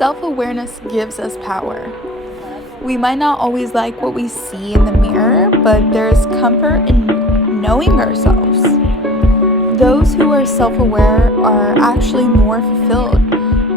Self-awareness gives us power. We might not always like what we see in the mirror, but there's comfort in knowing ourselves. Those who are self-aware are actually more fulfilled,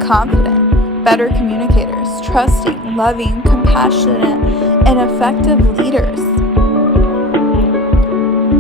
confident, better communicators, trusting, loving, compassionate, and effective leaders.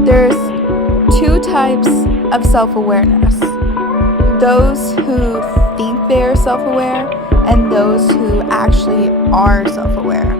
There's two types of self-awareness: those who think they are self-aware and those who actually are self-aware.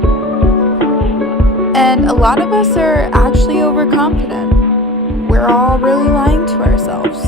And a lot of us are actually overconfident. We're all really lying to ourselves.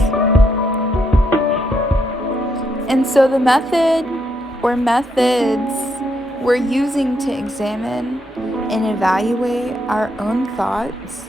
And so the method or methods we're using to examine and evaluate our own thoughts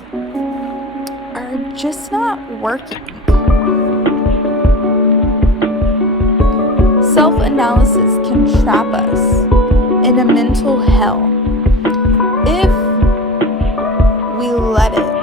are just not working. Self-analysis can trap us in a mental hell if we let it.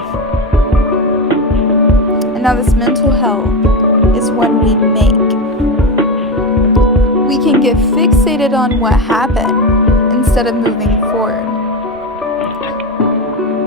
And now this mental hell is one we make. We can get fixated on what happened instead of moving forward.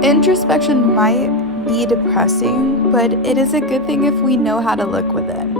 Introspection might be depressing, but it is a good thing if we know how to look within.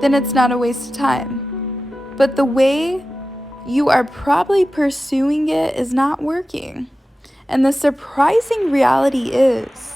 Then it's not a waste of time. But the way you are probably pursuing it is not working. And the surprising reality is,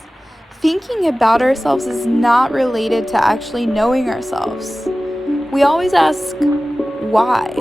thinking about ourselves is not related to actually knowing ourselves. We always ask, why?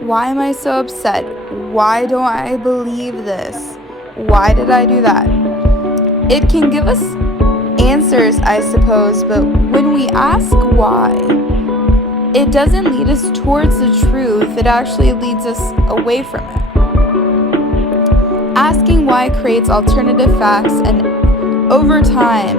Why am I so upset? Why don't I believe this? Why did I do that? It can give us answers, I suppose, but when we ask why, it doesn't lead us towards the truth, it actually leads us away from it. Asking why creates alternative facts, and over time,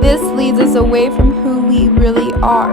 this leads us away from who we really are.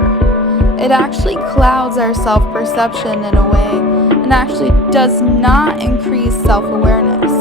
It actually clouds our self-perception in a way, and actually does not increase self-awareness.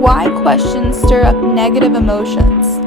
Why questions stir up negative emotions?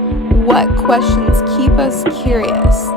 What questions keep us curious?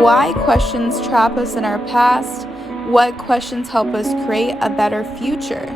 Why questions trap us in our past? What questions help us create a better future?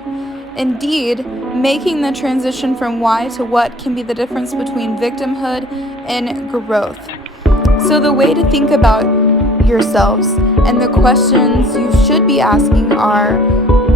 Indeed, making the transition from why to what can be the difference between victimhood and growth. So the way to think about yourselves and the questions you should be asking are,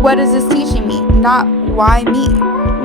what is this teaching me? Not why me?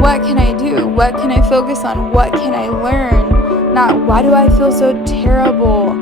What can I do? What can I focus on? What can I learn? Not why do I feel so terrible?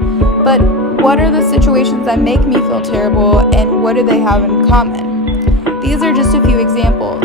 But what are the situations that make me feel terrible, and what do they have in common? These are just a few examples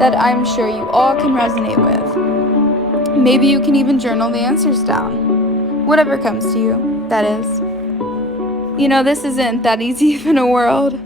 that I'm sure you all can resonate with. Maybe you can even journal the answers down. Whatever comes to you, that is. You know, this isn't that easy in a world.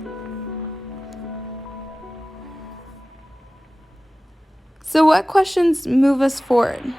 So what questions move us forward?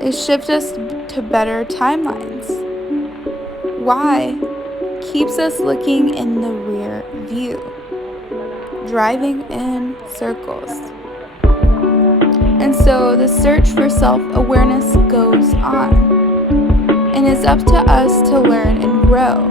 They shift us to better timelines. Why keeps us looking in the rear view, driving in circles. And so the search for self-awareness goes on. And it's up to us to learn and grow.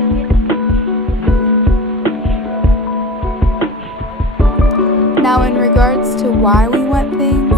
Now, in regards to why we want things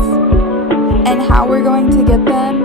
and how we're going to get them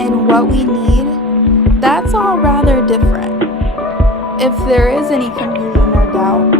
and what we need, that's all rather different. If there is any confusion or doubt,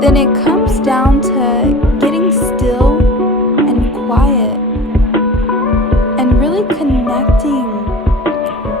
then it comes down to getting still and quiet and really connecting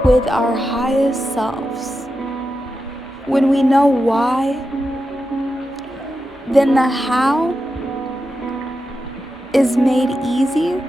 with our highest selves. When we know why, then the how is made easy,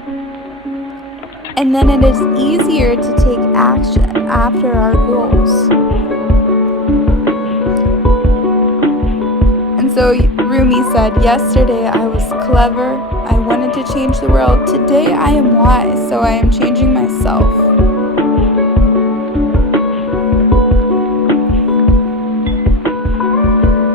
and then it is easier to take action after our goals. And so Rumi said, yesterday I was clever, I wanted to change the world. Today I am wise, so I am changing myself.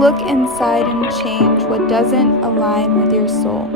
Look inside and change what doesn't align with your soul.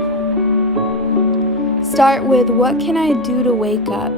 Start with, what can I do to wake up?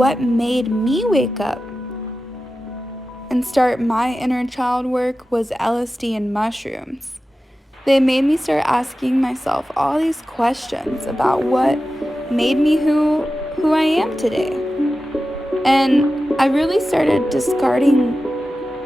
what made me wake up and start my inner child work was LSD and mushrooms. They made me start asking myself all these questions about what made me who I am today. And I really started discarding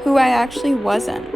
who I actually wasn't.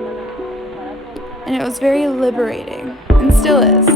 And it was very liberating, and still is.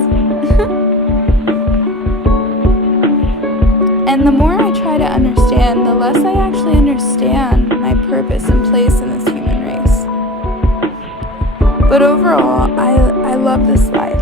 And the more I try to understand, the less I actually understand my purpose and place in this human race. But overall, I love this life.